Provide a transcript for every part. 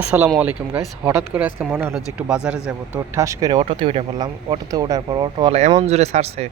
আসসালামু আলাইকুম গাইস। হঠাৎ করে আজকে মনে হলো যে একটু বাজারে যাব, তো ঠাস করে অটোতে উঠে পড়লাম। অটোতে ওঠার পর অটোওয়ালা এমন জোরে ছাড়ছে,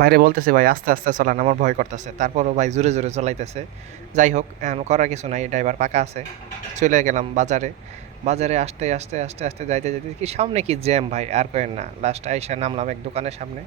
বাইরে বলতেছে ভাই আস্তে আস্তে চালান, আমার ভয় করতেছে। তারপরও ভাই জোরে জোরে চলাইতেছে। যাই হোক, এখন করার কিছু নাই, ড্রাইভার পাকা আছে। চলে গেলাম বাজারে। বাজারে আসতে আসতে আসতে আসতে যাইতে যাইতে কি সামনে কি জ্যাম ভাই, আর কয়েন না। লাস্ট আইসা নামলাম এক দোকানের সামনে।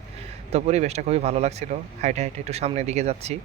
তো পরিবেশটা খুবই ভালো লাগছিল। হাইটে হাইটে একটু সামনের দিকে যাচ্ছি।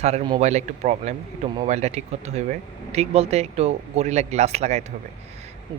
স্যারের মোবাইলে একটু প্রবলেম, একটু মোবাইলটা ঠিক করতে হবে। ঠিক বলতে একটু গরিলা গ্লাস লাগাইতে হবে।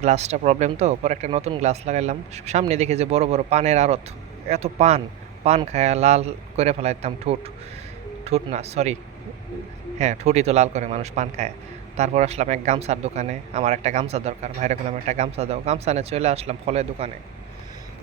গ্লাসটা প্রবলেম, তো পরে একটা নতুন গ্লাস লাগাইলাম। সামনে দেখি যে বড় বড় পানের আড়ত। এত পান, পান খায়া লাল করে ফেলাইতাম ঠোঁট। ঠোঁট না, সরি, হ্যাঁ ঠোঁটই তো লাল করে মানুষ পান খায়। তারপর আসলাম এক গামছার দোকানে, আমার একটা গামছা দরকার। ভাইরে বললাম একটা গামছা দাও, গামছা নিয়ে চলে আসলাম ফলের দোকানে।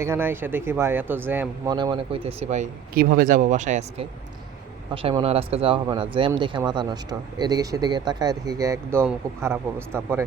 এখানে এসে দেখি ভাই এত জ্যাম, মনে মনে কইতেছি ভাই কিভাবে যাব বাসায় আজকে। বাসায় মনে হয় আজকে যাওয়া হবে না, জ্যাম দেখে মাথা নষ্ট। এদিকে সেদিকে তাকায় দেখি গিয়ে একদম খুব খারাপ অবস্থা। পরে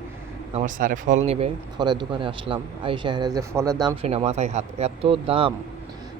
আমার স্যারে ফল নিবে, ফলের দোকানে আসলাম। আইসা হেরে যে ফলের দাম শুনে মাথায় হাত, এত দাম।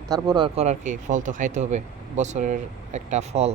তারপর আর করার কি, ফল তো খাইতে হবে। বছরের একটা ফল,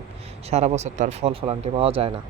সারা বছর তো আর ফল ফলান্টি পাওয়া যায় না।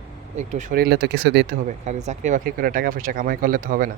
একটু শরীরে তো কিছু দিতে হবে, খালি চাকরি বাকরি করে টাকা পয়সা কামাই করলে তো হবে না।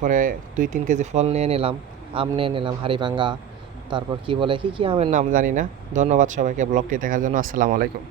পরে 2-3 কেজি ফল নিয়ে নিলাম। আম নিয়ে নিলাম হাড়িভাঙ্গা। তারপর কি বলে, কি কি আমের নাম জানি না। ধন্যবাদ সবাইকে ব্লগটি দেখার জন্য। আসসালামু আলাইকুম।